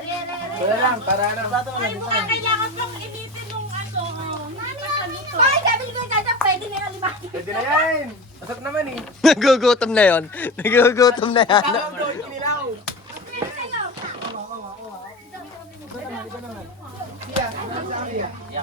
Wala lang, para ano. Ay, mukha kailangan pang initin nung ano. Hindi pa sa luto. Ay, sabi ko kaya pwede na yung lima. Pwede na yan. Masarap naman eh. Nagugutom na yon. Nagugutom na yan. Tawag doon, kinilaw. Siya, sa Siya.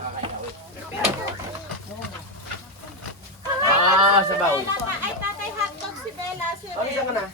Ah, sabaw. Ay, tatay hotdog si Bella. Si Oh, isa ka na.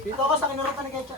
Dito ako sa kinurutan ni Kecha.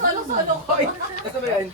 Solo-solo ko. Hoy, ito ba yan?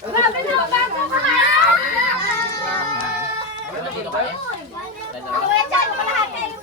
Grabe na, bago ka Ano dito kayo? Ako na dyan, ako lahat na yung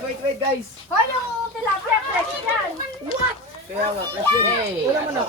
Wait, guys. Hoy, yung tilapia, fresh yan. What? Kaya nga, fresh yun eh. Ulam ano?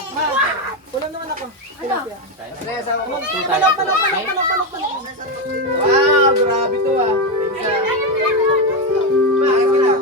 Ulam naman ako. Tilapia. Kaya sama ko. Manok. Wow, grabe to ah. Maaari ko na.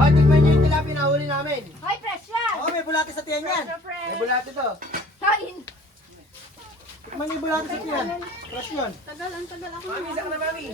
Hoy, tikman niyo yung tilapia na huli namin. Hoy, fresh yan. Oo, may bulati sa tiyan yan. May bulate to. Kain. May bulati sa tiyan. Fresh yun. Mami, isa ka na, mami.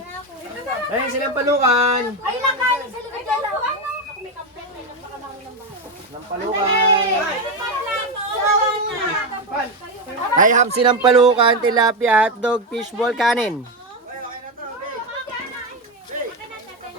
Ayun, silang palukan. Ay, lang kain sa likod yan. Silang palukan. Pan. I have sinampalukan, tilapia, hotdog, fishball, kanin.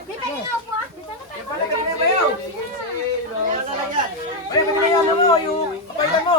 Di ba yung upo? Palagay na ba yun? Ay, pwede na yan mo, yung kapalitan mo.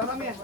Marami yan.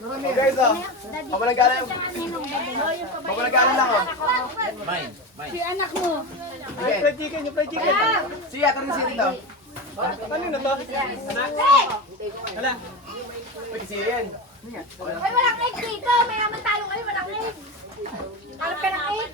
Marami yan. Guys, oh. Pabalagalan yung... Pabalagalan lang, oh. Si anak mo. Sige. Fried chicken, yung fried chicken. Sige, ito rin si dito. Ano na to? Hala. Pwede siya yan. Ay, walang egg dito. May naman talo kayo, walang egg. Alam ka ng egg?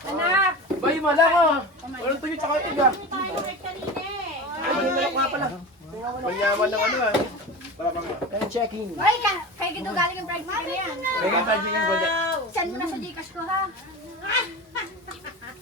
Anak. Bay, malang, oh. Walang tuyo tsaka egg, ah. tayo kay kanina eh. Ay, yung malak nga pala. Manyaman ng ano, ah. Kaya checking. Ay, kaya gito galing yung fried chicken yan. May kang fried chicken golden. Send mo na sa Gcash ko, ha?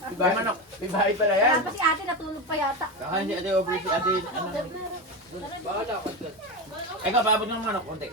Iba manok. May bahay pala yan. Kaya pa si ate natulog pa yata. Hindi, ate, over si ate, ano. Ikaw, paabot ng manok, konti.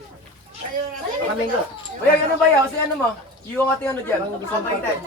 Kaming ko. Uy, ano ba yaw? Si ano mo? Yung ating ano dyan? Kapaitan.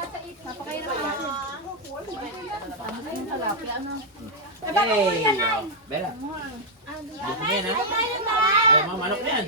Papakain na ako. Hey! Bella. Gusto mo yan, ha? Ay, mga manok na yan.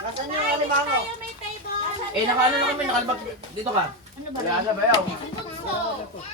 Nasaan yung alimango? May table. Eh, nakaano na kami, nakalabag. Dito ka. Wala na ba yaw?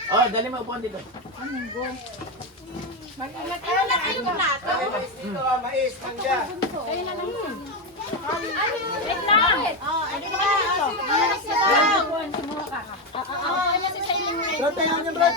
Oh, dali mo upuan dito. Ano na kayo nato? Mais dito, ah. Mais, mangga. Wait lang. Oh, ano ba? Brad, tayo niya, Brad.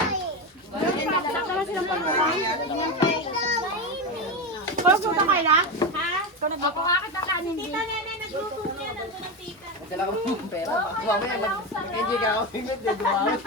Gusto ba kayo na? Ha? Ako akit na kanin din. Tita Nene, nagluto niya. Nandun ang tita. Dala ko ng pera. Mamaya, mag-enjoy ka ako. Hindi, dumawit.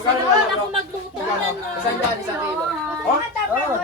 Wala ako magluto na no. Isang daan, isang kilo. Oh,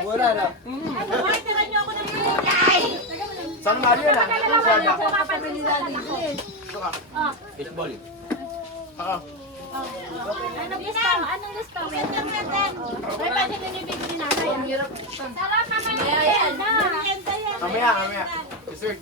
wala na. Ay, tira niyo ako ng gulay. San Mario na. Saga. Ito ka. Fishball. Oo. Anong gusto? Anong gusto? Ay, pwede ko niyo bigyan na kaya. Sarap naman yan. Merienda yan. Mamaya. Dessert.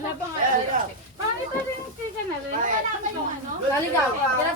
Bakit pa rin chicken na rin? Laligaw. Tira.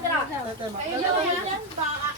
Kayo yan, baka.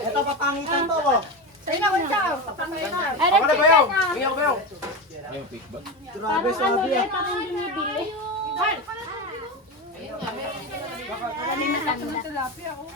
Ito, papangitan to, oh. Sa'yo na kung siya. Ako na ba yaw? Tingnan ko ba yaw? Yung fishball. Grabe, sabi ah. Parang binibili.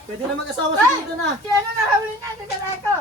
Pwede na mag-asawa si Tito na. Si ano nahuli na sa galay ko?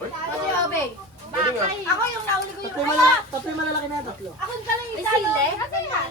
Si Obey. Pwede nga. Ako yung nahuli ko yung Tatlo yung malalaki na tatlo. Ako yung pala yung isa. Kasi nga.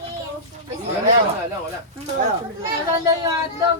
Wala na yaw. Wala. Maganda yung hotdog.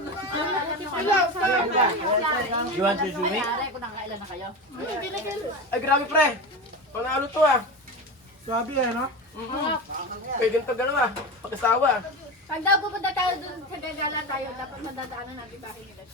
You want sushumi? Ay, grabe pre. Panalo to ah. Sabi eh, no? Pwede ito gano'n ah. Pag-asawa. Pag daw pupunta tayo dun sa gagala tayo, dapat madadaanan natin pa rin nila.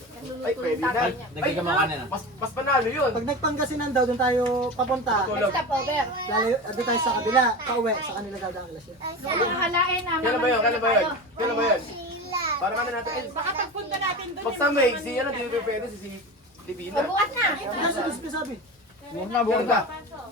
Ay, pwede na. Dagdag ka makanin, ha? Mas panalo yun. Pag nagpangasinan daw, doon tayo papunta. Tulog. Stop over. Doon tayo sa kabila, pauwi, sa kanila dadaan alas yun. Yung halain namin. Kailan ba yun? Para ka na natin. Baka pagpunta natin Pag sa May, si ano, di ba pwede si Divina. Bukas na. Ano sa sabi? Bukas ba?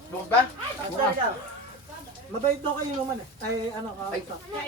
Bukas ba? Mabait daw kayo naman eh. Ay, ano ka? Ay,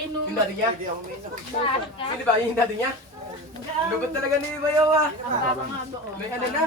yung daddy niya? Hindi ba yung daddy niya? Lubot talaga ni Bayaw ah. May ano na?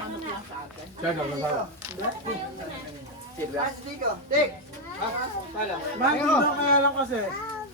Mahal ko daw kaya lang kasi.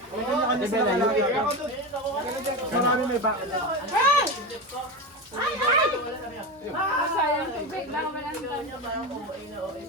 Kung kanya-kanya sila kailangan. Marami may bakit.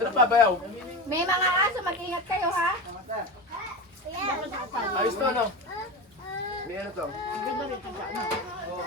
Sarap pa Bayaw? May mga aso, mag-ingat kayo ha. Ayos to ano? May ano to?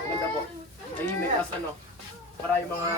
Ganda po. Ay, may as ano? Para yung mga...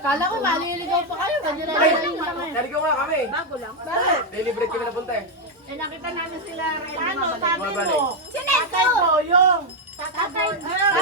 Kala ko maliligaw pa kayo. Ganyan na Ay! lang kami. Naligaw nga kami. Bago lang. Bakit? Daily break kami napunta eh. Eh nakita namin sila rin. Ano, sabi Bumabalik. mo? Sineto! Boyong. Tatay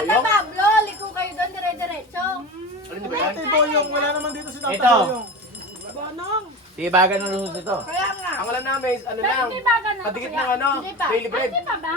Pablo, liko kayo doon, dire-diretso. Ano di ba yan? Ate Boyong, wala naman dito si Tata Ito. Boyong. Bonong. Tibagan ng lusos ito. Kaya nga. Ang alam namin, ano lang, Hindi ba ganun? patikit ng ano, Hindi pa. daily break. Hindi pa ba?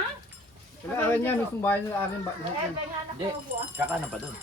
Kailangan niya, mismong bahay nila akin ba? Eh, kaya nga Hindi. Kakana pa dun.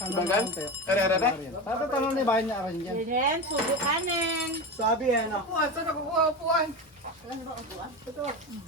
Ibanggan? Ere-ere? Tatanong na yung bahay niya akin yan. Yan, subukanin. Sabi ano?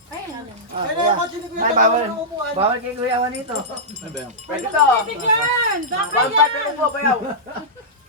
Ayun. Ay, na yung kotse ni Kuya Tata ng upuan. Bawal kay Kuya Juan ito. Ano ba yun? Pwede to. Yan, baka 1-5 pero po, Bayaw.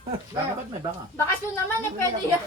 Baka ba't may baka? Bakasyon naman eh, pwede yan.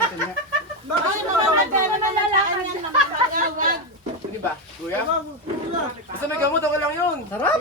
Bakit Ay, si mga Mama madama nalalakad yan naman kagawad. Hindi ba? Kuya? Wala. Basta may gamot, okay lang yun. Sarap.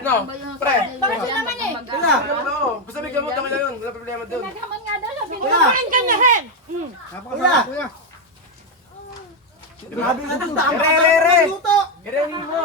No, pre. Bakasyon naman eh. Wala. Oo, basta may gamot, okay lang yun. Wala problema dun. Nagaman nga daw, sabi ko. Wala. Kumain ka na, Hen. Napakasarap, Kuya. Grabe nga ito. Ere-ere. Luto. Irenin mo.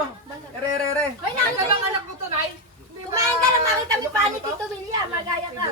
Ere-ere. Hoy, nakakabang anak mo to, Nay. Kumain ka lang, makita mo pa ni Tito William, magaya ka.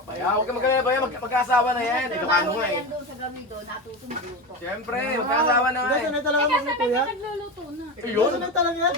Bayaw, huwag ka magkalala, Bayaw. Magkaasawa na yan. Ito ano nga eh. Yan doon sa gabi doon, natutumuto. Siyempre, magkaasawa na nga Hindi, eh. sanay talaga mo ni Kuya. Nagluluto na. Ayun. Sanay talaga yan.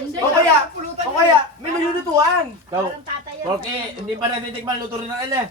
O kaya, may nilulutuan. Ikaw, Parang tatay yan. porque hindi pa natitikman luto rin ng ele.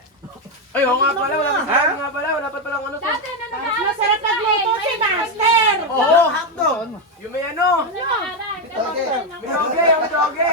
Ay, oo nga pala, wala pa sinabi nga pala. Wala pa palang ano to. Mas masarap nagluto si Master. Oo, Doon. yung may ano. May toge, yung toge.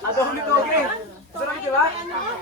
Adobo ni toge. Masarap di ba?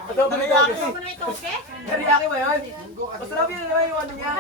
Adobo ni toge. Teriyaki ba yun? Masarap yun naman yung ano niya.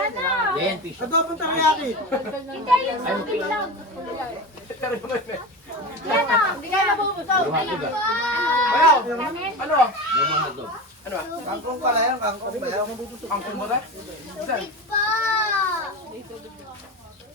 Yan, fish. Adobong teriyaki. Hindi, yung sabi lang. Pero naman eh. Yan o, hindi kayo mabubusog. Lumapit ka. Bayaw, ano? Lumang na to. Ano ba? Kangkong pala yan, kangkong pala yan. Ang kumbaga? Saan?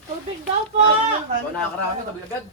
Tubig daw po. O nakakarami, tabi agad.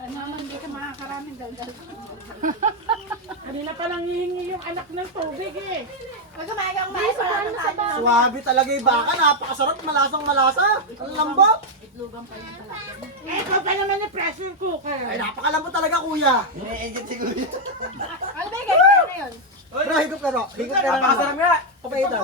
Ano naman, hindi ka makakaraming daldal. Kanina pa lang hihingi yung anak ng tubig eh. Pag kumain kang mais, wala na tayo. Suwabe talaga yung baka. Napakasarap, malasang malasa. Ang lambot. Eh, ito pa naman yung pressure cooker. Ay, napakalambot talaga, Kuya. Ano ba yung gagawin na yun? Pero higop ka ro. Higop ka Napakasarap nga. Papaitan.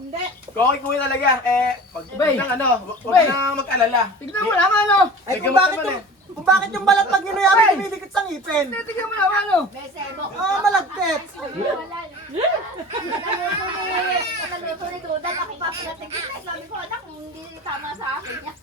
Hindi. Koki kuya talaga. Pag nang ano, huwag na mag-alala. Tignan mo naman ano. Ay, May gamot naman eh. kung bakit yung balat pag ninuyamin, dumidikit sa ngipin. Tignan mo naman ano. May sebo. Malagkit. Wala. Nanaluto ni Dudan, ako pa pinatigil. Sabi ko, anak, hindi tama sa akin yan.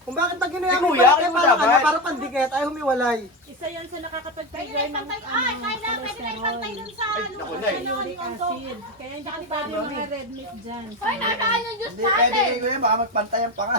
Kung bakit pag ginuyamin, Eh, kuya, balat ano parang dapat? para pandikit, ay humiwalay. Isa yan sa nakakapag-trigger Kaya ng pantay, ay, kaya pwede na ipantay dun sa ano. naku, Nay. uric acid. Kaya hindi ka pwede yung mga red meat dyan. Hoy, nakaan yung juice natin. baka magpantay ang panga.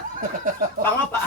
Panga pa.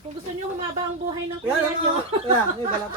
Kung gusto niyo humaba ang buhay ng Yan, kuya niyo, yan, yung balat.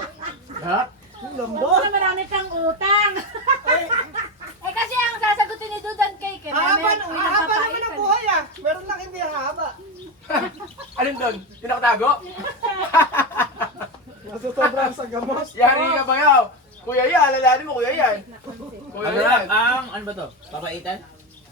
Ha? Yung huwag lambot. na marami kang utang. Eh kasi ang sasagutin ni Dudan kay Kim. Haba naman ang buhay. Meron lang hindi haba. Alin doon? Yung nakatago? Nasusobrang sa gamot. Yari ka Bayaw. Kuya yan, alalahanin mo kuya yan. Kuya Ano yan. ano ba to? Papaitan?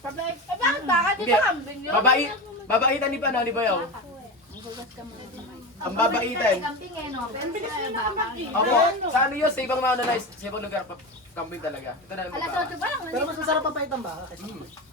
Eh bakit baka Hindi. dito kambing yun? Babaitan ni pa ni Bayaw. Ang babaitan. Kambing eh, no? Pero sila baka. Ako, sa ano yun? Sa ibang mga na sa ibang lugar, kambing talaga. Ito na lang Alas magkaka. 8 pa lang. Pero mas masarap ang paitan ba?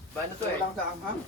Ba ano to eh? Walang kaanghang.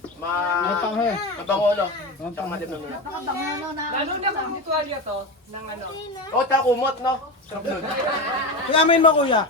Mabangolo. Tsaka madim ng ulo. Nakabangano na. Lalo na kung tuwalya to, ng ano. O, takumot, no? Sarap nun. Kuyamin mo, kuya.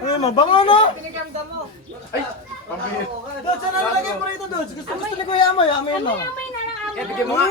Kuyamin mo. Bango, no? Pinigamda mo. Ay, pambili. Dudes, ano nalagay mo rito, Dudes? Gusto ni kuya mo, yamin mo. May na lang Kaya bigyan mo nga.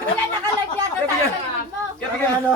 Wala nakalagyan na tayo sa likod mo. Kaya bigyan mo. Ano?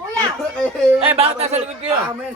Kuya! Eh, bakit nasa likod kayo? Amen.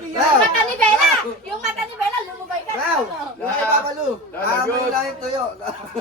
Yung mata ni Bella! Yung mata ni Bella, lumubay ka. Wow! Laki Papalu. Amen lang yung tuyo.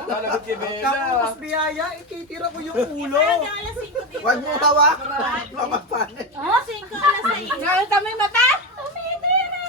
Lalagot si Bella. Tapos biyaya, ititira ko yung ulo. Huwag mo hawak. Mamapanin. Ngayon kami mata?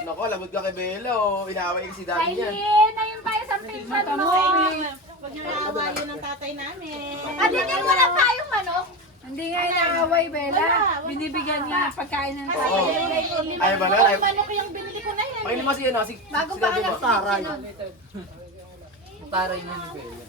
Nako, lagot ka kay Bella, oh. Inaway ka si daddy niya. Kailin, ayun tayo sa pinsan mo. Huwag niyo naawayin ng tatay namin. Kadinin mo lang tayong manok. Hindi nga inaaway, Bella. Binibigyan niya ng pagkain ng tatay. Ay, ba na? Manok yung binili ko na yan. Ay, naman si ano, si Bago si pa daddy anak mo. si Dixie nun. Taray niya ni Bella.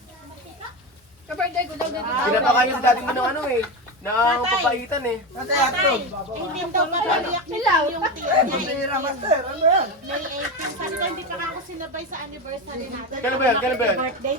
Kapag ko daw dito. Pinapakain niya si daddy mo ng ano eh. Ng papaitan eh. Kasi ato. Hindi daw papaliyak Silaw. yung tiyo niya. Tira, master. Ano yan? May 18. Sabi ko, hindi pa ako sinabay sa anniversary natin. Kailan ba yan? Kailan ba yan? Birthday.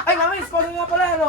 Ay, mami, sponsor nga pala, ano?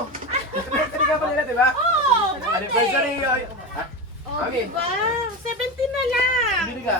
Anniversary ka pa nila, di ba? Oo! Anniversary, ay. Ha? Mami, Diba? 17 na lang. bili ka.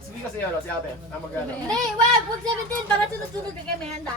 Sige kasi ano, si ate. Ang magkano. Hindi, wag. Huwag 17. Baka sunod-sunod ka kami handa.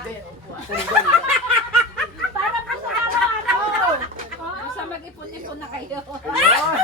Para po sa araw-araw. Basta mag-ipon-ipon na kayo. Ayun.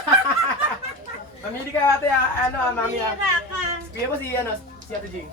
Mamili ka ate, ano, mami. Pira ka. Kaya ba si, ano, si ate Jing?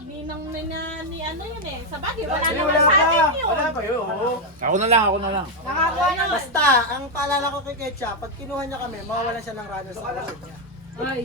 Ninong na ni ano yun eh. Sa bagay, wala Hindi, naman wala sa pa. atin yun. Wala pa yun, oo. Ako na lang, ako na lang. Nakakuha na. Basta, ang paalala ko kay Ketcha, pag kinuha niya kami, mawawalan siya ng runner sa kalasot niya. Ay,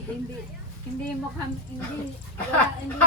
hindi mo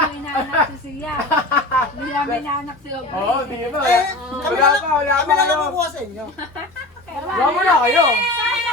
inaanak si Sia. Hindi namin inaanak si Aubrey. Oo, di ba? Kami Wala lang, pa, wala kami pa lang kayo. ang kukuha sa inyo. Gawa mo na kayo.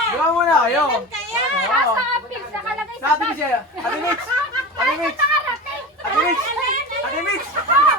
Gawa mo na kayo. Oo. Sa apil, nakalagay Sa ate siya. Ate Mitch. Ate Mitch. Ate Mitch. Ate Mitch.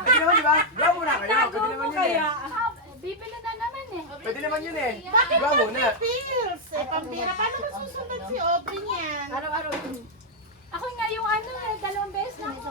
Pwede naman, di ba? Gawa mo na kayo. Pwede naman yun eh. Bibili na naman eh. Pwede naman yun eh. Gawa mo na. Pills. Eh, pambira. Paano masusunod si Aubrey niyan? Araw-araw yun. Ako nga yung ano eh, 2 beses na ako.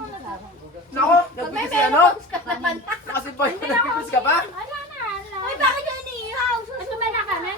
Nako, Pag may nagpipis si ano? meron, ka naman. Kasi ba yun, nagpipis ka pa? Wala na, wala. Uy, bakit yun inihaw? Susunod na kami?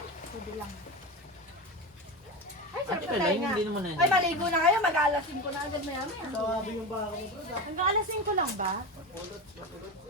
Ay, sarap Ate na Bella, tayo nga. hindi naman na Ay, maligo na kayo. Mag-alasin ko na agad maya. Sabi yung baka mo, bro. Hanggang alas 5 lang ba?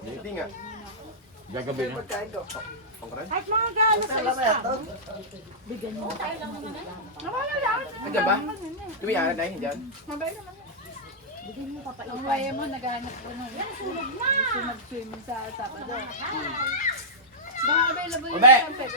Hindi nga. Gagabi na. Pagkain ko. Kahit mga galas sa Alam mo yan, isa. Tom? Nawala lang. Nandiyan ba? Tumiyan na yun dyan. Mabay naman. Ang waya mo, naghahanap ko nung gusto mag-swimming sa Sabado. Baka available yung Obe! camping.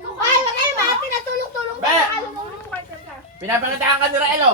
Ay, wag kayo ba? Tinatulong-tulong ka. Be! Alam quarter ka. Pinapangitaan ka ni Raelo.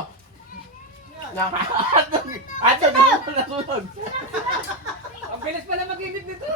Ato, di mo nasunog. Ang bilis pala mag-init nito.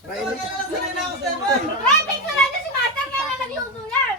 Mahilig ka lang sa nila ako sa boy. Ay, picture natin si Marta. Kaya na nagluto yan.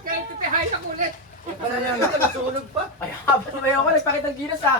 Kahit tipihay ka ulit. Ano yan? Nasunog pa. Ay, habang may ako, nagpakitang gilas ha.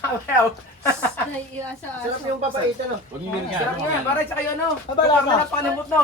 Ayaw. Ay, asa-asa. Sarap yung papaitan, no? Huwag niyo nga. Sarap nga, para tsaka yun, no? Mabala ka. Parang panamot, no?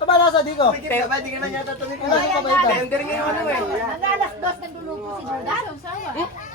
Kabala sa di ko. Pero ba, di ka na yata tumigil. Ano yung papaitan? Tender nga yung ano eh. Nag-alas 2 nagluluto si Jordan.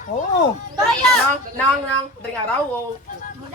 Oo. Tayo! Nang, daling araw o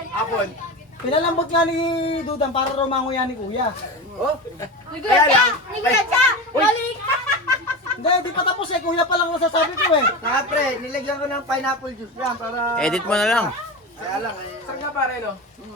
hapon. Pinalambot nga ni Dudang para rumango yan ni Kuya. Oh, Nigulat ka! Nigulat ka! Balik ka! Hindi, di pa tapos eh. Kuya pa lang masasabi ko eh. Pre, nilagyan ko ng pineapple juice yan para... Edit mo na lang. Kaya lang eh. saan nga pare, no?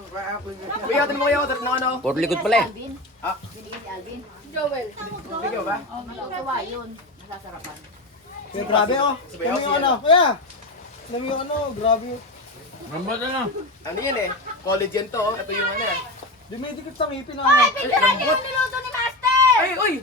Pineapple juice. Kuya, tanong mo kayo ng ano? Puro likod pala eh. Ah, Joel. ikaw ba? Gawa yun. Masasarapan. Kuya, grabe oh. Alam mo yung ano, Kuya. Alam mo yung ano, grabe yung... Ramba na lang. Ano yun eh? College yan to, oh. Ito yung ano eh. Dumidikit sa ngipin na Ay, ano. picture natin yung niluto ni Master! Ay, uy!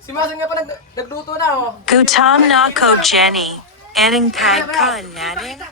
Si Masan nga pa nagluto na, oh. Gutom na ko, Jenny. Anong tag ka, natin?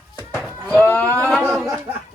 Wow!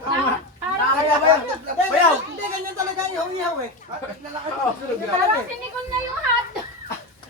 Nakakaya ba yan? Bayaw! Hindi, ganyan talaga yung ihaw eh. Oo, sunod nga. Parang sinikon na yung hot.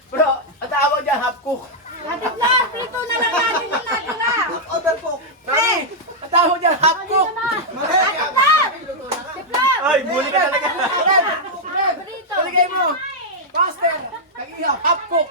Bro, ang tawag dyan, half cook. Natin lang, prito na lang natin yung natira. Overcook. Mami! Ang tawag dyan, half cook. Natin lang! Tiplap! Ay, buli ka talaga. Prito! Taligay mo! Master! Kag-ihaw, half cook.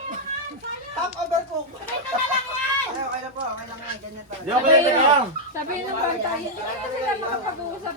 Half overcook. Prito na lang yan! Ay, okay lang po, okay lang yan. Ganyan talaga. Di ako pala lang. Sabihin ng bantay, hindi na sila makapag-uusap.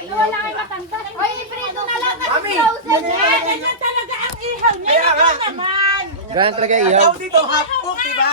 Wala kayo matanda. Ay, prito na lang kasi Mami! frozen Eh, yan! ganyan talaga ang ihaw niya. Kaya nga. Naman! Ganyan talaga Ang iyaw. tawag dito, half cook, di ba?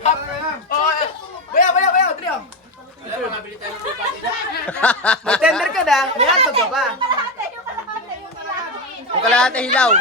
Half oh, bayaw, dali oh. May tender ka na, may hotdog ka pa. Yung kalahati, yung kalahati, yung kalahati. Kalahati hilaw.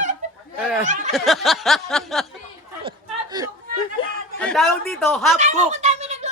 Ang tawag dito, half cook.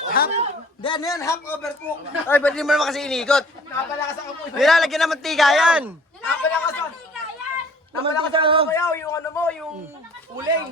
Half, then yan, half overcook. Ay, ba't di mo naman kasi inigot? Napalakas ang apoy. Nilalagyan ng mantika yan. Napalakas ang... Napalakas ang lumayaw, yung ano mo, yung uling.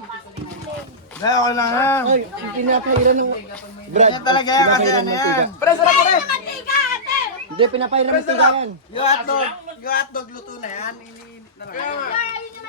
Kaya ako na nga. Ay, pinapairan ng... Brad, Yan talaga yan kasi ano yan. Pre, sarap pre. Hindi, pinapairan ng mantika yan. Yung hotdog, luto na yan.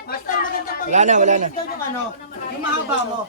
Master, maganda pa. Wala na, wala na. Yung ano, yung mahaba mo.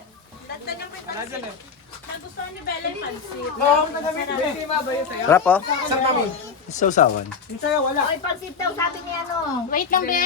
Nagustuhan ni Bella yung pansit. Oo, nagamit mo. Sima ba yun sa'yo? Sarap oh. Sarap kami. Sausawan. Yung sa'yo, wala. Oy, pansit daw, sabi ni ano. Wait lang, Be.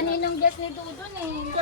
Naninong guest ni Dudon eh.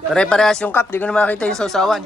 Pare-parehas yung cup, di ko na makita yung sausawan.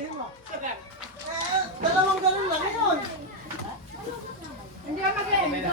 Dalawang ganun lang yun. Hindi ka mag-end.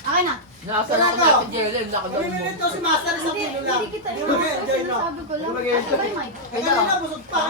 Akin na. Talaga. Umiminit ko si Master sa kilo lang. Hindi kita Yung mag-enjoy no. sabi ko lang. Asa ba yung mic? Kaya na, busog pa.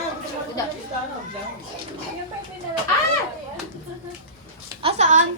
Ah, saan?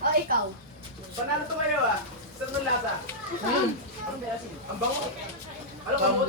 Oh, ikaw. Panalo to kayo ah. Saan nung lasa? Ang bango. Ano ka mo?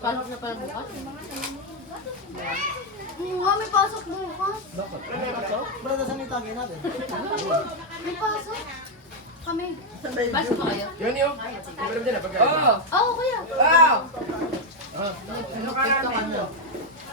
Pasok na pala bukas. May pasok bukas. Brada, saan yung tagay natin? May pasok. Kami. Pasok pa kayo? Yun yung. Meron din ah. Oo. Oo, kuya. Wow.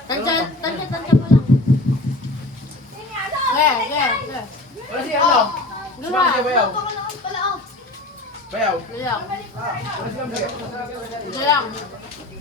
Tansya mo lang. Wala siya ano? Sumama siya bayaw. Ako lang pala, oh. Bayaw. Lang. Wala siya bayaw. Lang.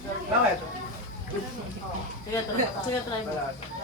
Bakit? Sige, try mo.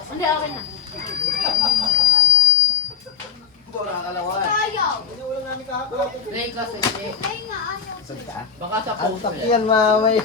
Hindi, okay na. Ayaw. Play kasi. Ay nga, ayaw. Baka sa post. Yan, mamay.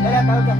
Dala, tawag ka.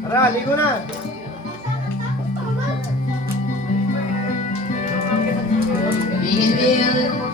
Tara, ligo na.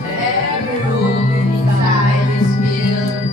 Every room inside is filled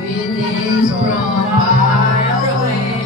with things from far away.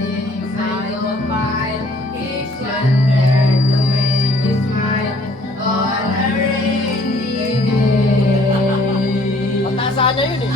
Things I don't mind, it's wonder to make you smile on a rainy day. Pagkasaan na yun eh.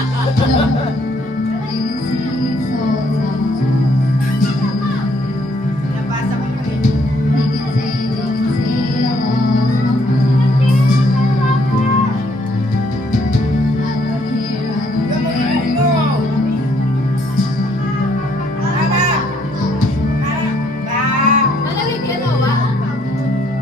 Malamig yan, oh, wa?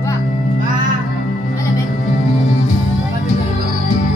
Wa? Malamig?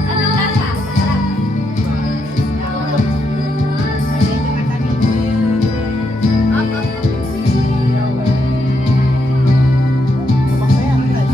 Anong lasa? Sarap.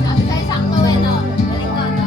Sabi sa'yo, sakto eh, no? Galing ko, no?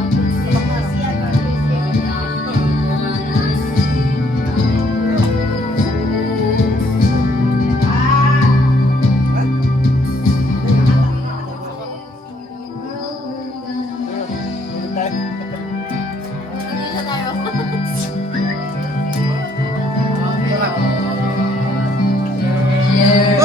Nag-isa tayo.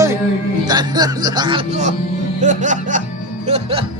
Uy! Nakakal ko!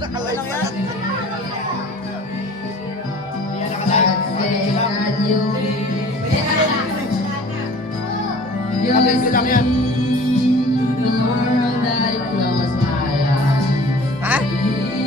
Nakalayo yan. Kabinsi lang yan. Ha?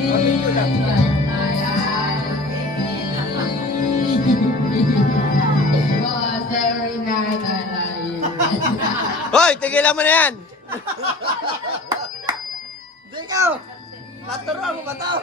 Kabinsi lang. Was every night that I Hoy, tigilan mo na yan! Ikaw! Naturuan mo ba to?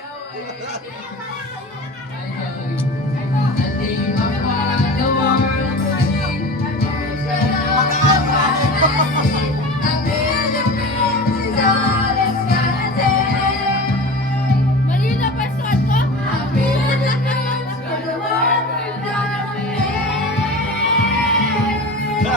Mali na pa suot ko.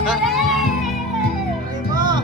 Ay mo!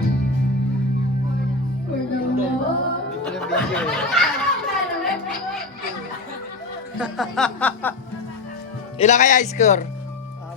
Ilan kaya score?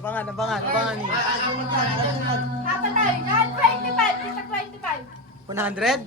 Abangan ni. Apat tayo. Yan, 25. Isa 25. 100?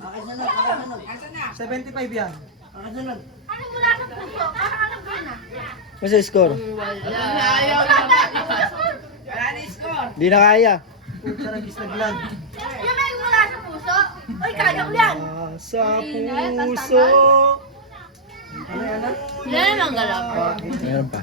75 yan. Ano mula sa puso? Parang alam ko na. Masa score? Di na kaya. Pucha, nag-isnaglag. Yung may mula sa puso. Uy, kaya ko yan. Sa puso. Ano yan na? Meron pa.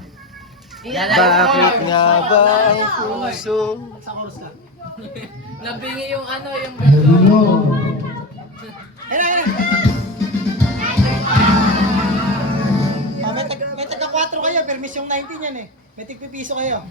Bakit nga ba ang puso? Nabingi yung ano, yung gano'n. May taga 4 kayo, permis yung 19 yan eh. May tigpipiso kayo.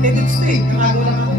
Edits to eh. Tumago lang ako.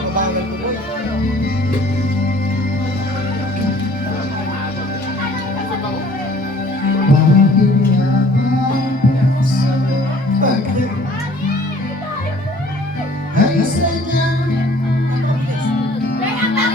Mabagal ko po eh. Kaya bago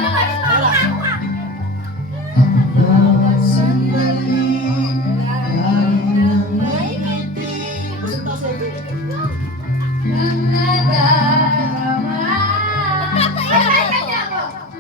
ba ito? Ako nga.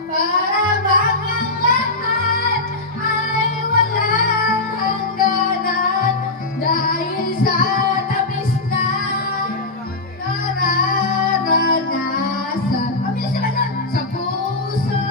Para bang ang lahat ay walang hangganan dahil sa tamis na nararanasan. Sa puso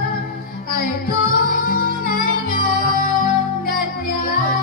ay tunay ngang ganyan.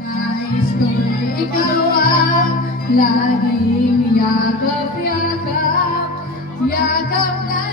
Nais ko'y ikaw ang laging yakap-yakap, yakap na.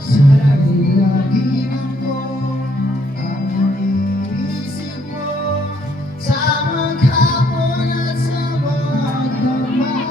Sa ilaginan ko ang iniisip mo, sa maghapon at sa magdamag.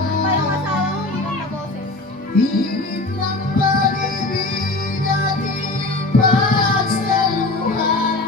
Init ng pag-ibig ating pagsaluhan,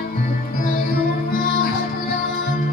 ngayong mahadlang,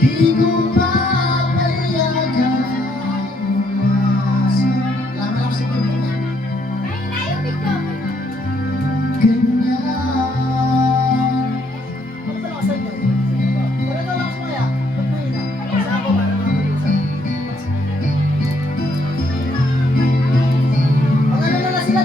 di ko papayagan umasan. Lama lang si Kuya. Ay, na yung video. Ganyan. Ano ba nakasan yun? Wala na lang sumaya. Ba't mahina? Sa ako ba? Ang ano na sila?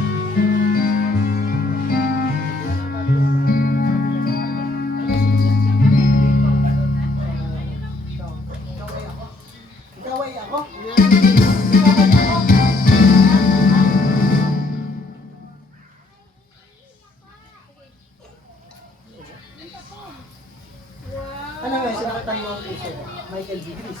Ano nga, sinakitan mo ang puso mo? Michael B. Chris.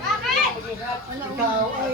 Bakit? Ikaw ay